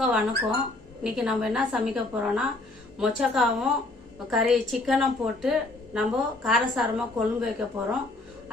வணக்கம். இன்னைக்கு நம்ம என்ன சமைக்க போறோம்னா மொச்சக்காவும் கறி சிக்கனும் போட்டு நம்ம காரசாரமா கொழும்பு வைக்க போறோம்.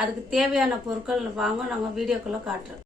அதுக்கு தேவையான பொருட்கள் வாங்க நாங்கள் வீடியோக்குள்ள காட்டுறோம்.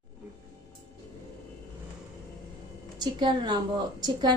சிக்கன்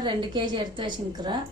2 kg எடுத்து வச்சுருக்கிறேன்.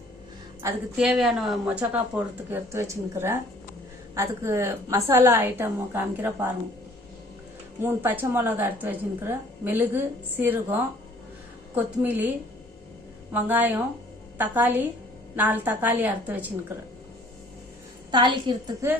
அதுக்கு தேவையான மொச்சக்கா போடுறதுக்கு எடுத்து வச்சுருக்கிறேன். அதுக்கு மசாலா ஐட்டம் காமிக்கிற பாருங்க. 3 பச்சை மிளகாய் எடுத்து வச்சுருக்கிறேன். மிளகு, சீரகம், கொத்தமல்லி, வெங்காயம், தக்காளி 4 தக்காளி அறுத்து வச்சுருக்கிறேன். தாளிக்கிறதுக்கு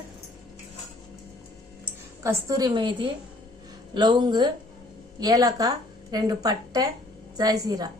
கஸ்தூரி மேதி, லவங்கு, ஏலக்காய், 2 பட்டை, ஜாய்சீரா,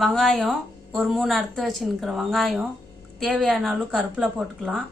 வெங்காயம் ஒரு 3 அறுத்து வச்சுருக்கிறேன். வெங்காயம் தேவையான அளவு கருப்பில் போட்டுக்கலாம்.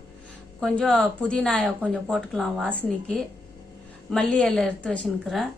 கொஞ்சம் புதினா கொஞ்சம் போட்டுக்கலாம் வாசனைக்கு. மல்லி இலை எடுத்து வச்சுருக்கிறேன்.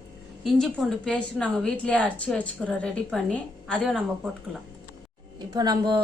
இஞ்சி பூண்டு பேஸ்ட் நாங்கள் வீட்டிலேயே அரைச்சி வச்சுக்கிறோம் ரெடி பண்ணி, அதையும் நம்ம போட்டுக்கலாம். இப்போ நம்ம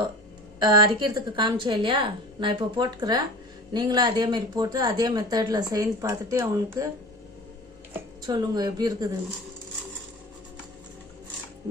அரைக்கிறதுக்கு காமிச்சேன் இல்லையா, நான் இப்போ போட்டுக்கிறேன். நீங்களும் அதேமாரி போட்டு அதே மெத்தடில் செய்து பார்த்துட்டு அவங்களுக்கு சொல்லுங்க எப்படி இருக்குதுன்னு.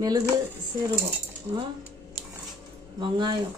மிளகு, சீரகம், வெங்காயம்,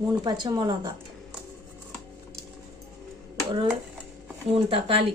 3 பச்சை மிளகாய், ஒரு 3 தக்காளி,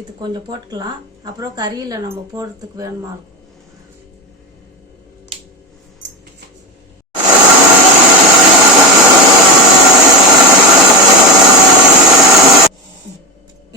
இது கொஞ்சம் போட்டுக்கலாம். அப்புறம் கறியில் நம்ம போடுறதுக்கு வேணுமா இருக்கும்.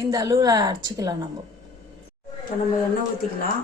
இந்த அளவில் அரைச்சிக்கலாம். நம்ம இப்போ நம்ம எண்ணெய் ஊற்றிக்கலாம்.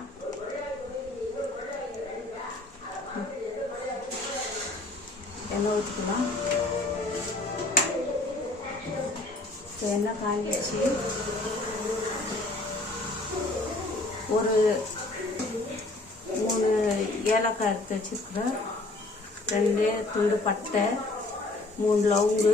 எண்ணெய் ஊற்றிக்கலாம். இப்போ எண்ணெய் காஞ்சிச்சு. ஒரு 3 ஏலக்காய் எடுத்து வச்சுருக்கிறேன். 2 துண்டு பட்டை, 3 லவங்கு.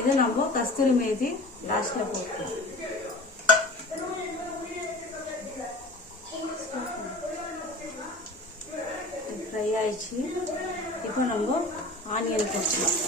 இது நம்ம கஸ்தூரி மேதி லாஸ்ட்டில் போட்டுக்கலாம். ஃப்ரை ஆயிடுச்சு. இப்போ நம்ம ஆனியன் போட்டுக்கலாம்.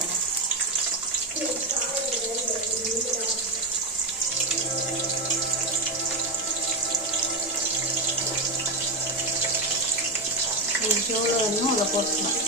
எவ்வளோ வேணுமோ அதை போட்டுக்கலாம்.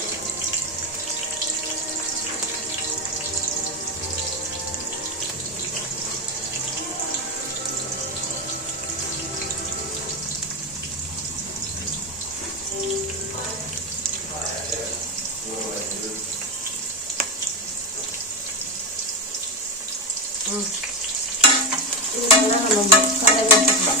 இதெல்லாம் நம்ம கலரி எடுத்துக்கலாம்.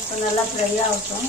இப்போ நல்லா ஃப்ரை ஆகட்டும்.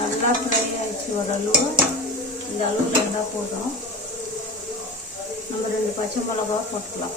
நல்லா ஃப்ரை ஆகிடுச்சு. ஓரளவு இந்த அளவில் இருந்தால் போதும். நம்ம 2 பச்சை மிளகாவை போட்டுக்கலாம்.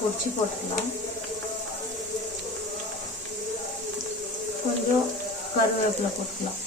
பொடிச்சு போட்டுக்கலாம். கொஞ்சம் கருவேப்பிலை போட்டுக்கலாம்.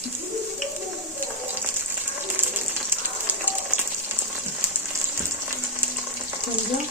கொஞ்சம்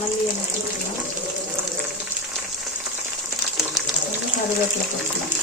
மல்லி இலை போட்டுக்கலாம். கொஞ்சம் கருவேப்பிலை போட்டுக்கலாம்.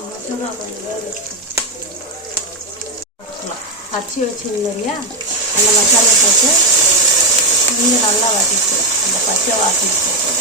மசாலா கொஞ்சம் வேக வச்சுக்கலாம். அரைச்சி வச்சுருந்தோம் இல்லையா, அந்த மசாலா போட்டு நீங்கள் நல்லா வதக்கிக்கலாம். அந்த பச்சை வாசனை போட்டு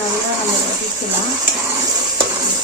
நல்லா நம்ம வதக்கலாம்.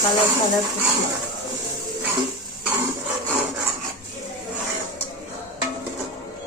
கலர் கொடுக்கலாம்.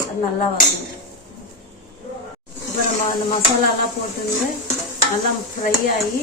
அது நல்லா வரும். இப்போ நம்ம அந்த மசாலாலாம் போட்டு நல்லா ஃப்ரை ஆகி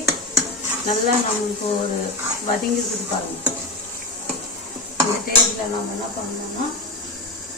நல்லா நம்மளுக்கு ஒரு வதங்கிட்டு பாருங்க. இந்த டேஸ்ட்டில் நம்ம என்ன பண்ணோம்னா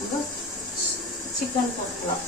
இப்போ சிக்கன் போட்டுக்கலாம்.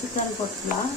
சிக்கன் போட்டுக்கலாம்.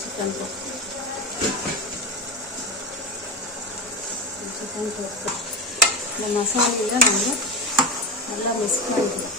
சிக்கன் போட்டு இந்த மசாலையில் நம்ம நல்லா மிக்ஸ் பண்ணிக்கலாம்.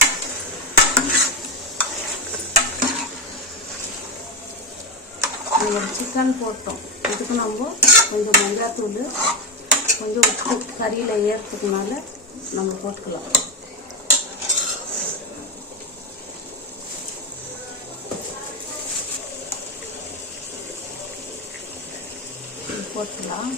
நம்ம சிக்கன் போட்டோம், இதுக்கு நம்ம கொஞ்சம் மஞ்சாத்தூள் கொஞ்சம் உப்பு கறியில் ஏறத்துக்குனால நம்ம போட்டுக்கலாம். போட்டுக்கலாம்.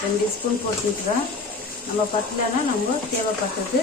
2 ஸ்பூன் போட்டுக்கிறேன். நம்ம பத்தலைன்னா நம்ம தேவைப்பட்டது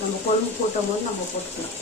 நம்ம கொழும்பு கூட்டும் போது நம்ம போட்டுக்கலாம்.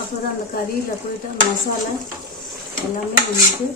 அப்போ தான் அந்த கறியில் போயிட்டு மசாலா எல்லாமே நமக்கு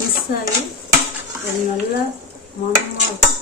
மிக்ஸ் ஆகி ஒரு நல்ல மணமாக இருக்கும்.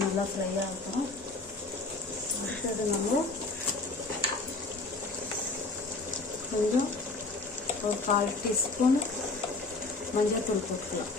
நல்லா ஃப்ரை ஆகும். அடுத்தது நம்ம கொஞ்சம் ஒரு 1/4 டீஸ்பூன் மஞ்சள்தூள் போட்டுக்கலாம்.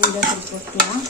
மஞ்சள்தூள் போட்டுக்கலாம்.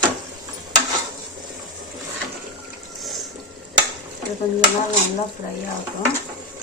இது கொஞ்சம் நாள் நல்லா ஃப்ரை ஆகும்.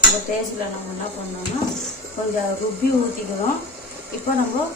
இந்த டேஸ்ட்டில் நம்ம என்ன பண்ணோம்னா கொஞ்சம் ருப்பி ஊற்றிக்கிறோம். இப்போ நம்ம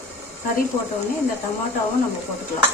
கறி போட்டோடனே இந்த டமாட்டோவும் நம்ம போட்டுக்கலாம்.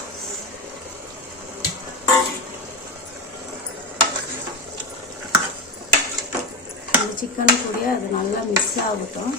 இந்த சிக்கன் கூட அது நல்லா மிக்ஸ் ஆகட்டும்.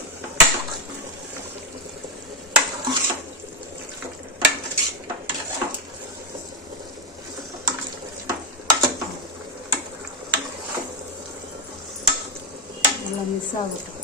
நல்லா மிக்ஸ் ஆகட்டும்.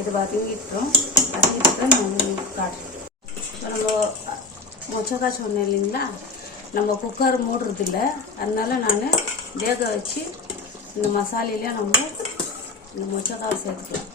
இது வதங்கிட்டோம். நம்ம காட்டுறோம். நம்ம மொச்சக்காய் சொன்னேன் இல்லைங்களா, நம்ம குக்கர் மூடுறதில்ல, அதனால நான் வேக வச்சு இந்த மசாலையிலே நம்ம இந்த மொச்சக்காய் சேர்த்துக்கலாம்.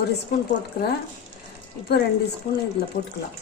ஒரு ஸ்பூன் போட்டுக்கிறேன். இப்போ 2 ஸ்பூன் இதில் போட்டுக்கலாம்.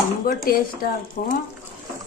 ரொம்ப டேஸ்ட்டாக இருக்கும்.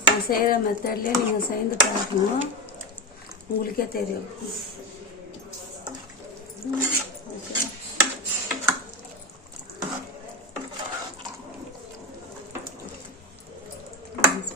நான் செய்கிற மெத்தட்லேயே நீங்கள் செய்து பார்க்கணும், உங்களுக்கே தெரியும்.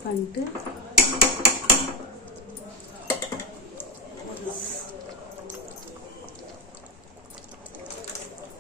பண்ணிட்டு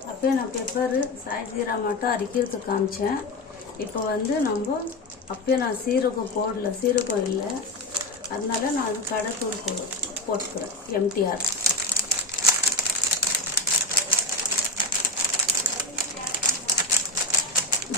அப்பயே நான் பெப்பரு சாய்ஜீரா மட்டும் அரிக்கிறதுக்கு காமிச்சேன். இப்போ வந்து நம்ம அப்பயே நான் சீரகம் போடல, சீரகம் இல்லை, அதனால நான் அது கடைத்தூள் போட்டுக்கிறேன். MTR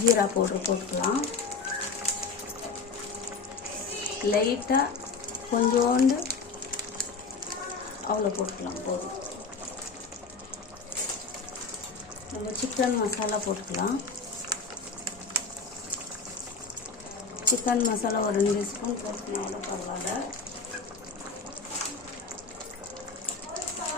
ஜீரா பவுடர் போட்டுக்கலாம். லைட்டாக கொஞ்சோண்டு அவ்வளோ போட்டுக்கலாம், போதும். நம்ம சிக்கன் மசாலா போட்டுக்கலாம். சிக்கன் மசாலா ஒரு 2 ஸ்பூன் போட்டுக்கலாம், அவ்வளோ பரவாயில்ல.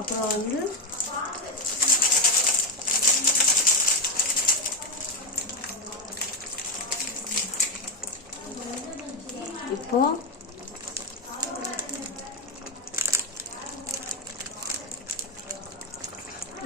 அப்புறம் வந்து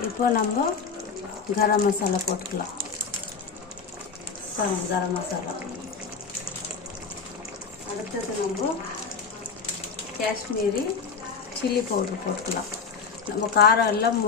இப்போ நம்ம கரம் மசாலா போட்டுக்கலாம். கரம் மசாலா அடுத்தது நம்ம காஷ்மீரி சில்லி பவுடர் போட்டுக்கலாம். நம்ம காரம் எல்லாம்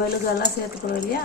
மெழுகெல்லாம் சேர்த்துக்கிறோம் இல்லையா,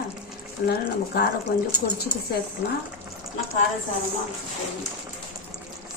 அதனால் நம்ம காரம் கொஞ்சம் குடிச்சிட்டு சேர்த்துக்கலாம். ஆனால் காரசாரமாக போடணும்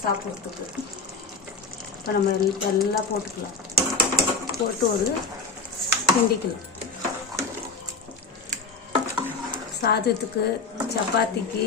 சாப்பிட்றதுக்கு. இப்போ நம்ம எல்லாம் போட்டுக்கலாம். போட்டு ஒரு கிண்டிக்கலாம். சாதத்துக்கு, சப்பாத்திக்கு,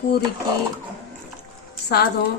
பூரிக்கு, சாதம்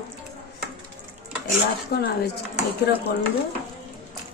எல்லாத்துக்கும் நான் வைக்கிற குழம்பு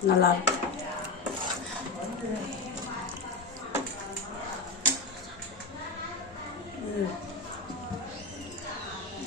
நல்லாயிருக்கும்.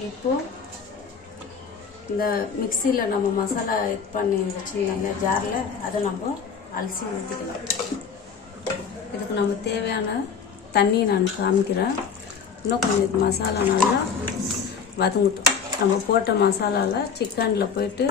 இப்போ இந்த மிக்சியில் நம்ம மசாலா இது பண்ணி வச்சுருந்தாங்க ஜாரில், அதை நம்ம அலசி ஊற்றிக்கலாம். இதுக்கு நம்ம தேவையான தண்ணி நான் காமிக்கிறேன். இன்னும் கொஞ்சம் மசாலா நல்லா வதங்கட்டும். நம்ம போட்ட மசாலாவில் சிக்கனில் போயிட்டு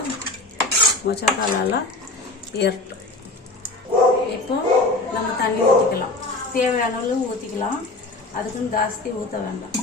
மொச்சக்காலெல்லாம் ஏறட்டும். இப்போ நம்ம தண்ணி ஊற்றிக்கலாம். தேவையான அளவு ஊற்றிக்கலாம். அதுக்குன்னு ஜாஸ்தி ஊற்ற வேண்டாம்.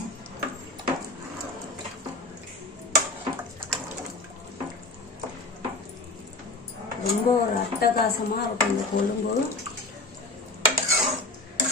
ரொம்ப ஒரு அட்டகாசமாக இருக்கும் இந்த கொழும்பு.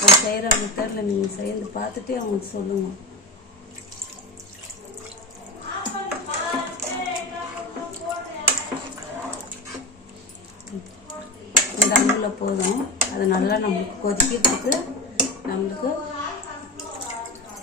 அது செய்கிற மெத்தடில் நீங்கள் செய்து பார்த்துட்டு அவங்களுக்கு சொல்லுங்கள். இந்த அங்குல போதும். அது நல்லா நம்மளுக்கு கொதிக்கிறதுக்கு நம்மளுக்கு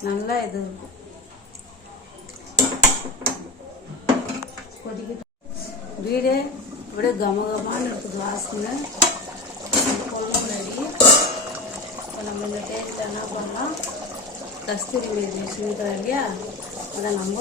நல்லா இது இருக்கும். கொதிக்கிட்டு வீடே இப்படியே கமகமானு இருக்குது வாசனை. குழம்பு ரெடி. இப்போ நம்ம இந்த டேஸ்ட்டில் என்ன பண்ணலாம், கஸ்தூரி மேத்தி வச்சுருக்கிறோம் இல்லையா, அதை நம்ம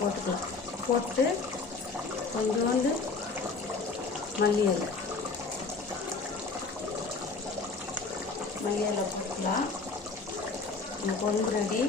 போட்டுக்கலாம். போட்டு கொஞ்சோண்டு மல்லி இலை போட்டுக்கலாம். நம்ம குழம்பு ரெடி.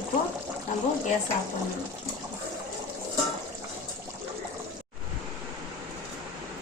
இப்போ நம்ம கேஸ் ஆஃப் பண்ணணும்.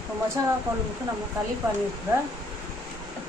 இப்போ மசாலா குழம்புக்கு நம்ம களி பண்ணியிருக்கிறோம்.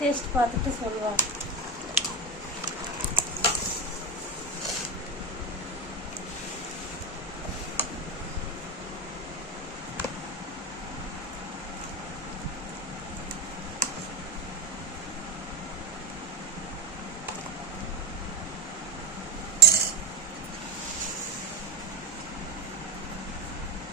டேஸ்ட் பார்த்துட்டு சொல்லுவாங்க.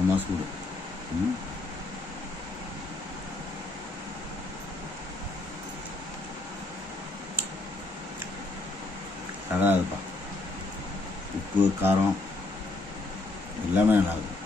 அம்மா சூடு. நல்லா இருக்குப்பா. உப்பு காரம் எல்லாமே நல்லா இருக்கும்.